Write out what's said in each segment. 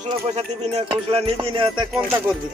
খুচলা পয়সা দিবি না, খুচলা নিবি না, তা কোনটা করবি?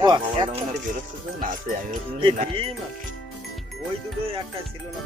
ওই দুটো একটা ছিল না,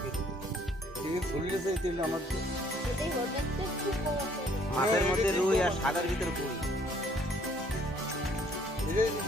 মাছের মধ্যে রুই আর সাদার ভিতরে কই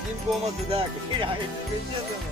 ডিম কম আছে, দেখ বেশি আছে না।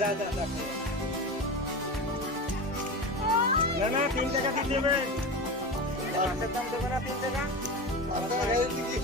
যা যা যা, না না 3 টাকা দিতে হবে, মাছের দাম দেবে না 3 টাকা, 5 টাকা খাই দিবি,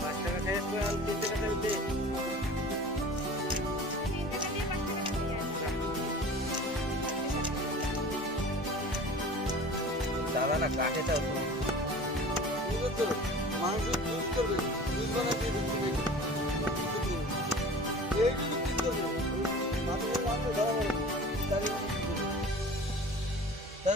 5 টাকা খাই 3 টাকা দিতে। দাদা না কাঠেটা মানুষ ইউজ করবে, ইউজ বানাতে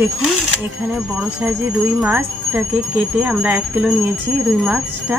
দেখুন এখানে বড় সাইজের রুই মাছটাকে কেটে আমরা 1 কিলো নিয়েছি রুই মাছটা।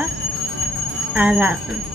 আর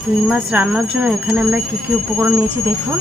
রুই মাছ রান্নার জন্য এখানে আমরা কী কী উপকরণ নিয়েছি দেখুন।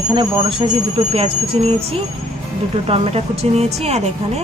এখানে বড় সাইজের 2টো পেঁয়াজ কুচি নিয়েছি, 2টো টমেটো কুচি নিয়েছি, আর এখানে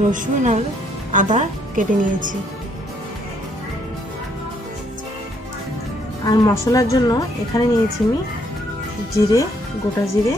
রসুন আর আদা কেটে নিয়েছি। আর মশলার জন্য এখানে নিয়েছি আমি জিরে, গোটা জিরে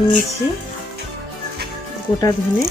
নিয়েছি, গোটা ধনে,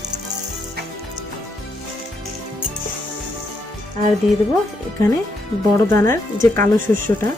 আর দিয়ে দেবো এখানে বড় দানার যে কালো শস্যটা,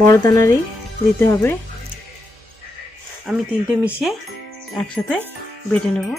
বড় দানারই দিতে হবে। আমি 3টে মিশিয়ে একসাথে বেটে নেব।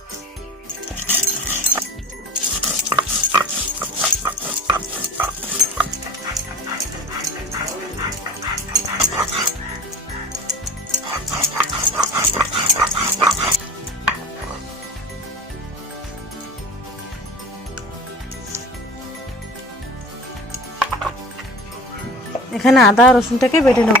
এখানে আদা রসুনটাকে বেটে নেব।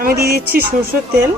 আমি দিয়ে দিচ্ছি সরষের তেল।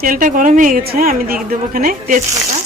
তেলটা গরম হয়ে গেছে, আমি দিয়ে দেবো এখানে তেজপাতা,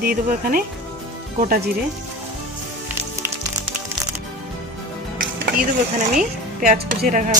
দিয়ে দেবো এখানে গোটা জিরে, দিয়ে দেবো এখানে আমি পেঁয়াজ কুচিয়ে রাখা।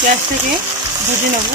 পেঁয়াজটাকে ভেজে নেব।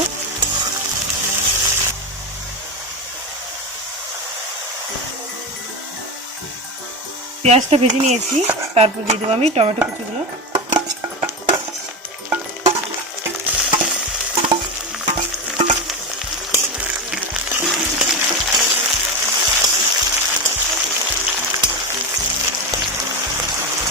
পেঁয়াজটা ভেজে নিয়েছি, তারপর দিয়ে দেবো আমি টমেটো কুচিগুলো।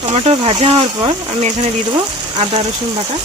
টমেটো ভাজা হওয়ার পর আমি এখানে দিয়ে দেবো আদা রসুন বাটা,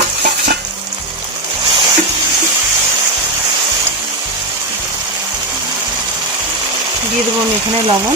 দিয়ে দেবো আমি এখানে লবণ,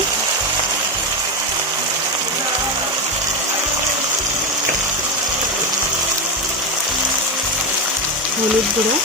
হলুদ গুঁড়ো,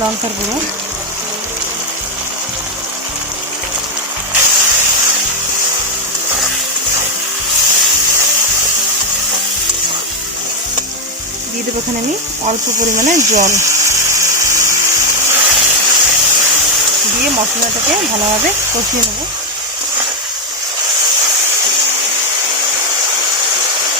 লঙ্কার গুঁড়ো, দিয়ে দেবো এখানে আমি অল্প পরিমাণে জল দিয়ে মশলাটাকে ভালোভাবে কষিয়ে নেব।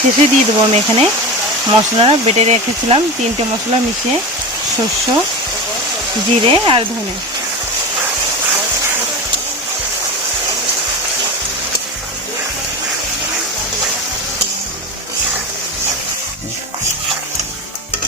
শেষে দিয়ে দেবো আমি এখানে মশলা বেটে রেখেছিলাম, 3টে মশলা মিশিয়ে শস্য, জিরে আর ধনে।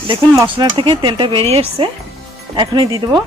দেখুন মশলা থেকে তেলটা বেরিয়ে এসছে। এখনই দিয়ে দেবো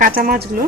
কাঁচা মাছগুলো।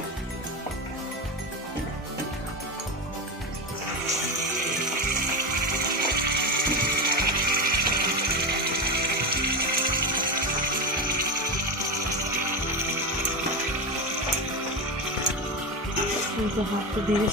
হাত দিয়ে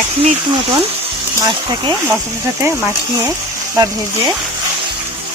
1 মিনিট মতন মাছটাকে মশলার সাথে মাখিয়ে বা ভেজে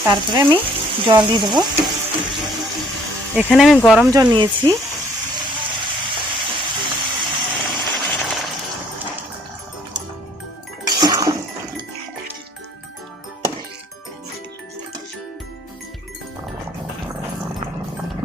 তারপরে আমি জল দিয়ে দেবো। এখানে আমি গরম জল নিয়েছি।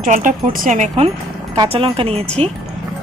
জলটা ফুটছে, আমি এখন কাঁচা লঙ্কা নিয়েছি।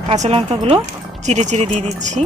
কাঁচা লঙ্কাগুলো চিড়ে চিড়ে দিয়ে দিচ্ছি।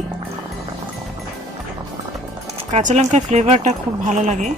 কাঁচা লঙ্কার ফ্লেভারটা খুব ভালো লাগে।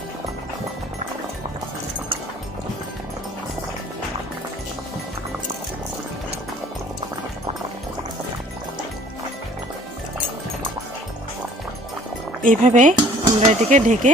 এইভাবে আমরা এটাকে ঢেকে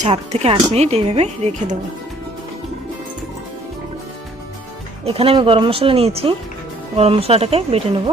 7 থেকে 8 মিনিট এইভাবে রেখে দেবো। এখানে আমি গরম মশলা নিয়েছি, গরম মশলাটাকে বেটে নেব।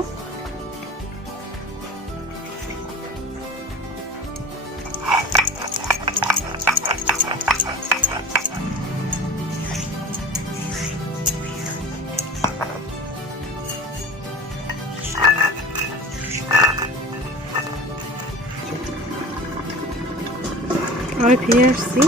আমি ফিরে আসছি।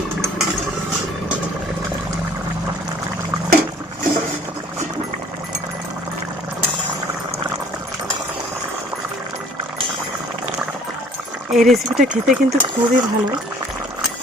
এই রেসিপিটা খেতে কিন্তু খুবই ভালো।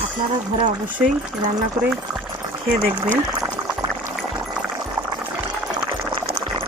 আপনারা ঘরে অবশ্যই রান্না করে খেয়ে দেখবেন।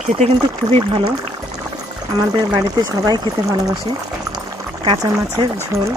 খেতে কিন্তু খুবই ভালো। আমাদের বাড়িতে সবাই খেতে ভালোবাসে কাঁচা মাছের ঝোল।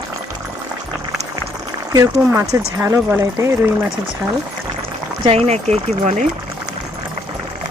কেউ কেউ মাছের ঝালও বলে, এটা রুই মাছের ঝাল, জানি না কে কী বলে,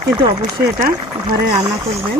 কিন্তু অবশ্যই এটা ঘরে রান্না করবেন।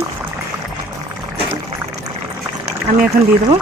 আমি এখন দিয়ে দেবো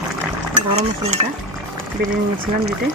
গরম মশলাটা বেটে নিয়েছিলাম যেটা।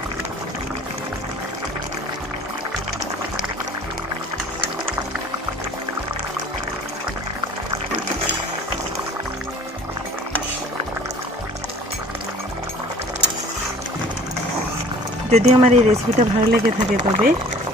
যদি আমার এই রেসিপিটা ভালো লেগে থাকে তবে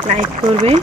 লাইক করবেন,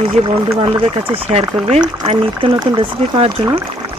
নিজে বন্ধু বান্ধবের কাছে শেয়ার করবেন, আর নিত্য নতুন রেসিপি পাওয়ার জন্য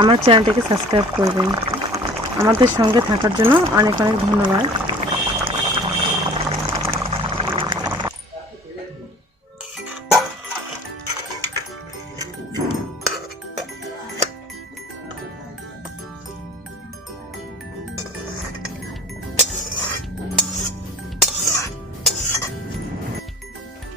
আমার চ্যানেলটাকে সাবস্ক্রাইব করবেন। আমাদের সঙ্গে থাকার জন্য অনেক অনেক ধন্যবাদ।